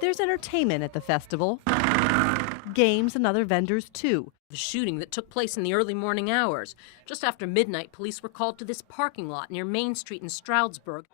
There's entertainment at the festival. Games and other vendors, too. The shooting that took place in the early morning hours. Just after midnight, police were called to this parking lot near Main Street in Stroudsburg.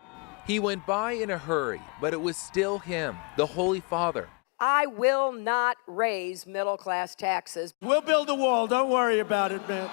He went by in a hurry, but it was still him, the Holy Father. I will not raise middle-class taxes. We'll build a wall. Don't worry about it, man.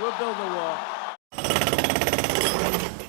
We'll build a wall.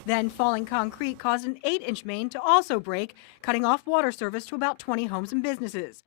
Then falling concrete caused an 8-inch main to also break, cutting off water service to about 20 homes and businesses.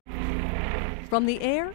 From the air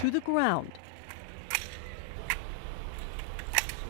to the ground,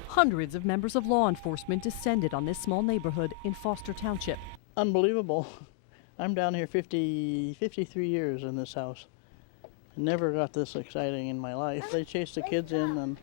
hundreds of members of law enforcement descended on this small neighborhood in Foster Township. Unbelievable. I'm down here 53 years in this house. I never got this exciting in my life. They chased the kids in and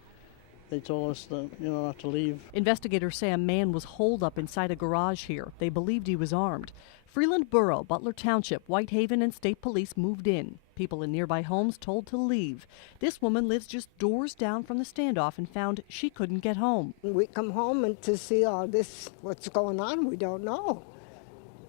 they told us that, not to leave. Investigators say a man was holed up inside a garage here. They believed he was armed. Freeland Borough, Butler Township, Whitehaven, and state police moved in. People in nearby homes told to leave. This woman lives just doors down from the standoff and found she couldn't get home. We come home and to see all this, what's going on, we don't know.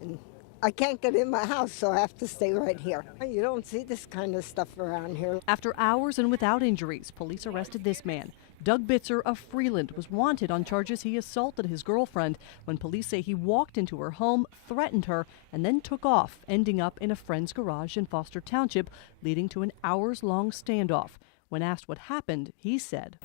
And I can't get in my house, so I have to stay right here. You don't see this kind of stuff around here. After hours and without injuries, police arrested this man. Doug Bitzer of Freeland was wanted on charges he assaulted his girlfriend when police say he walked into her home, threatened her, and then took off, ending up in a friend's garage in Foster Township, leading to an hours-long standoff. When asked what happened, he said,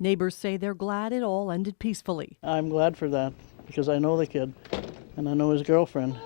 Neighbors say they're glad it all ended peacefully. I'm glad for that because I know the kid and I know his girlfriend.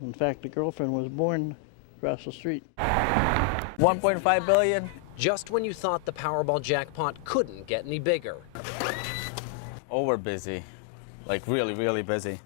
In fact, the girlfriend was born across the street. 1.5 billion. Just when you thought the Powerball jackpot couldn't get any bigger. Over busy, like really busy.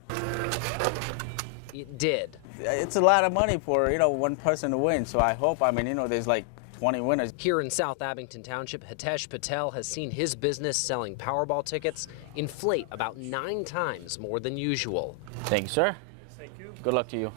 It did. It's a lot of money for, one person to win. So I hope, there's like 20 winners. Here in South Abington Township, Hitesh Patel has seen his business selling Powerball tickets inflate about 9 times more than usual. Thank you, sir. Thank you. Good luck to you.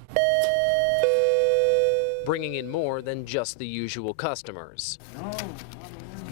Bringing in more than just the usual customers.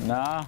Nah,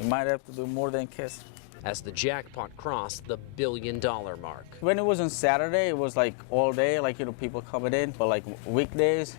you might have to do more than kiss. As the jackpot crossed the $1 billion mark. When it was on Saturday, it was like all day, people coming in, but like weekdays,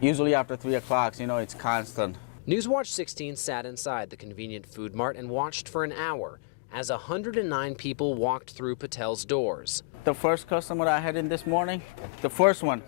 usually after 3 o'clock, it's constant. Newswatch 16 sat inside the convenient food mart and watched for an hour as 109 people walked through Patel's doors. The first customer I had in this morning, the first one,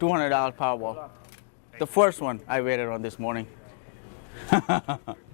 $200 Powerball. The first one I waited on this morning.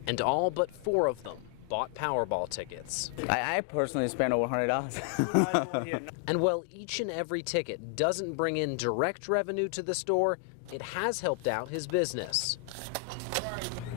And all but 4 of them bought Powerball tickets. I personally spent over $100. And while each and every ticket doesn't bring in direct revenue to the store, it has helped out his business.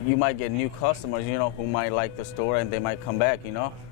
You might get new customers, who might like the store and they might come back,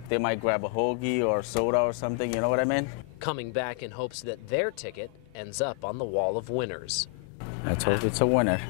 They might grab a hoagie or soda or something, you know what I mean? Coming back in hopes that their ticket ends up on the wall of winners. Let's hope it's a winner.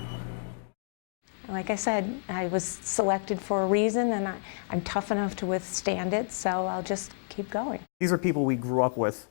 Like I said, I was selected for a reason, and I'm tough enough to withstand it, so I'll just keep going. These are people we grew up with,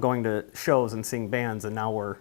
going to shows and seeing bands, and now we're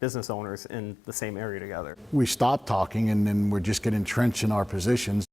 business owners in the same area together. We stopped talking, and then we're just getting entrenched in our positions.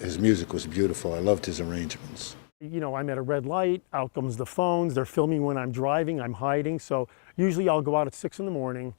His music was beautiful. I loved his arrangements. I'm at a red light, out comes the phones, they're filming when I'm driving, I'm hiding, so usually I'll go out at 6 in the morning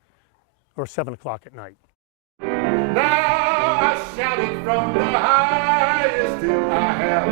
or 7 o'clock at night. Now I shouted from the highest hill I have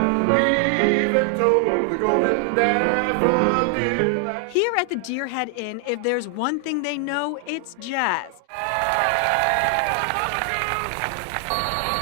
even told the golden daffodil. Here at the Deerhead Inn, if there's one thing they know, it's jazz.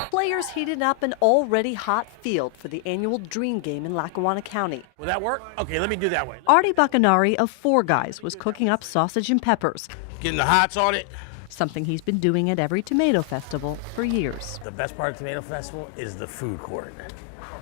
Players heated up an already hot field for the annual Dream Game in Lackawanna County. Will that work? Okay, let me do that way. Artie Bacanari of Four Guys was cooking up sausage and peppers. Getting the hots on it. Something he's been doing at every tomato festival for years. The best part of Tomato Festival is the food court.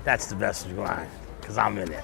That's the best line, because I'm in it.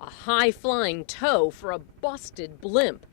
A high-flying tow for a busted blimp.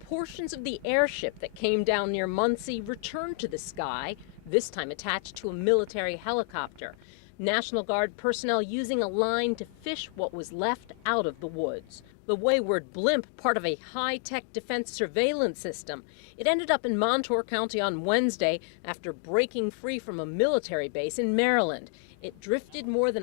Portions of the airship that came down near Muncie returned to the sky, this time attached to a military helicopter. National Guard personnel using a line to fish what was left out of the woods. The wayward blimp, part of a high-tech defense surveillance system. It ended up in Montour County on Wednesday after breaking free from a military base in Maryland. It drifted more than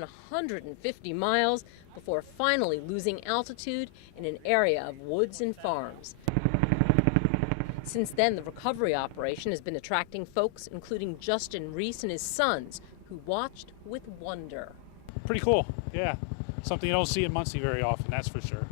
150 miles before finally losing altitude in an area of woods and farms. Since then, the recovery operation has been attracting folks, including Justin Reese and his sons, who watched with wonder. Pretty cool, yeah. Something you don't see in Muncie very often, that's for sure.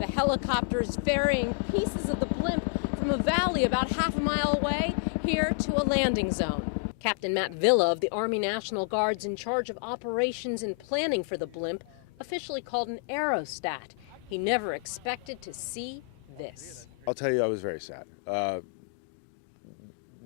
The helicopter is ferrying pieces of the blimp from a valley about half a mile away here to a landing zone. Captain Matt Villa of the Army National Guard's in charge of operations and planning for the blimp, officially called an aerostat. He never expected to see this. I'll tell you, I was very sad.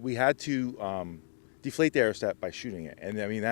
We had to deflate the aerostat by shooting it. And I mean,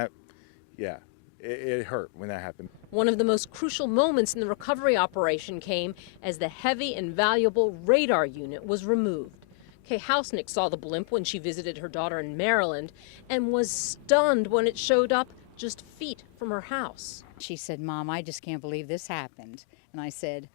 it hurt when that happened. One of the most crucial moments in the recovery operation came as the heavy and valuable radar unit was removed. Kay Hausnick saw the blimp when she visited her daughter in Maryland and was stunned when it showed up just feet from her house. She said, "Mom, I just can't believe this happened." And I said,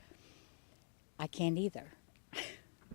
"I can't either."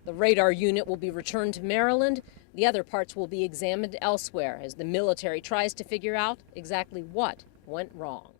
The radar unit will be returned to Maryland. The other parts will be examined elsewhere as the military tries to figure out exactly what went wrong.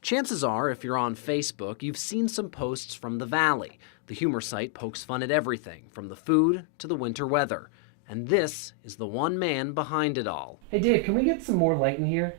Chances are, if you're on Facebook, you've seen some posts from the Valley. The humor site pokes fun at everything, from the food to the winter weather. And this is the one man behind it all. Hey Dave, can we get some more light in here?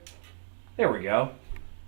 There we go.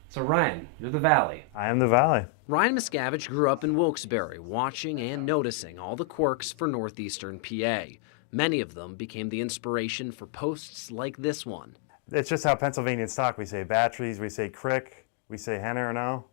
So Ryan, you're the Valley. I am the Valley. Ryan Miscavige grew up in Wilkes-Barre, watching and noticing all the quirks for northeastern PA. Many of them became the inspiration for posts like this one. It's just how Pennsylvanians talk. We say batteries, we say crick, we say henna or no.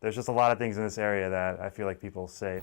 There's just a lot of things in this area that I feel like people say.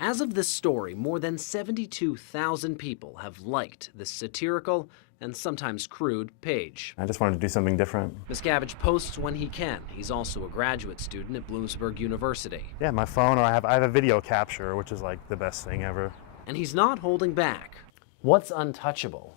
As of this story, more than 72,000 people have liked this satirical and sometimes crude page. I just wanted to do something different. Miscavige posts when he can. He's also a graduate student at Bloomsburg University. Yeah, my phone, or I have a video capture, which is like the best thing ever. And he's not holding back. What's untouchable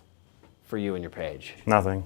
for you and your page? Nothing.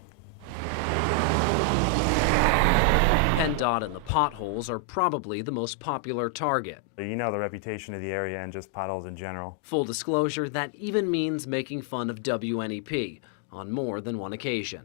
PennDOT and the potholes are probably the most popular target. You know the reputation of the area and just potholes in general. Full disclosure, that even means making fun of WNEP on more than one occasion.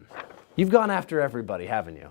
You've gone after everybody, haven't you?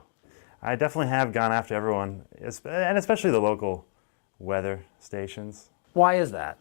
I definitely have gone after everyone, and especially the local weather stations. Why is that?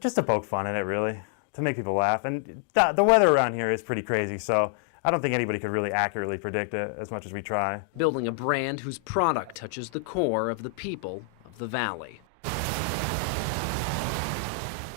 Just to poke fun at it, really, to make people laugh. And the weather around here is pretty crazy, so I don't think anybody could really accurately predict it as much as we try. Building a brand whose product touches the core of the people of the Valley.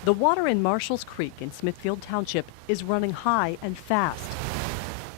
The water in Marshall's Creek in Smithfield Township is running high and fast.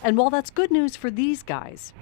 And while that's good news for these guys,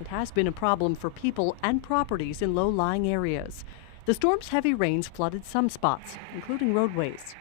it has been a problem for people and properties in low-lying areas. The storm's heavy rains flooded some spots, including roadways.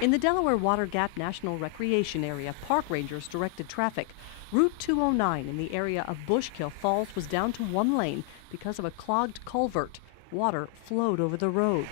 In the Delaware Water Gap National Recreation Area, park rangers directed traffic. Route 209 in the area of Bushkill Falls was down to one lane because of a clogged culvert. Water flowed over the road.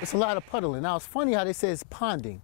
It's a lot of puddling. Now, it's funny how they say it's ponding.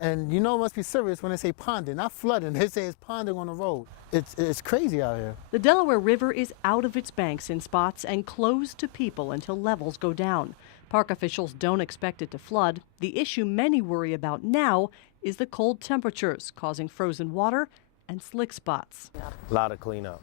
And you know it must be serious when they say ponding, not flooding. They say it's ponding on the road. It's crazy out here. The Delaware River is out of its banks in spots and closed to people until levels go down. Park officials don't expect it to flood. The issue many worry about now is the cold temperatures causing frozen water and slick spots. A lot of cleanup.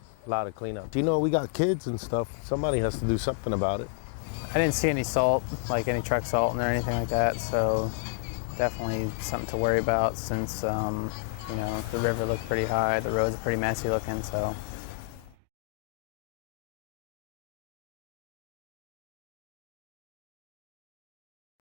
You know, we got kids and stuff. Somebody has to do something about it. I didn't see any salt, like any truck salt or anything like that, so definitely something to worry about since, you know, the river looked pretty high, the roads are pretty messy looking, so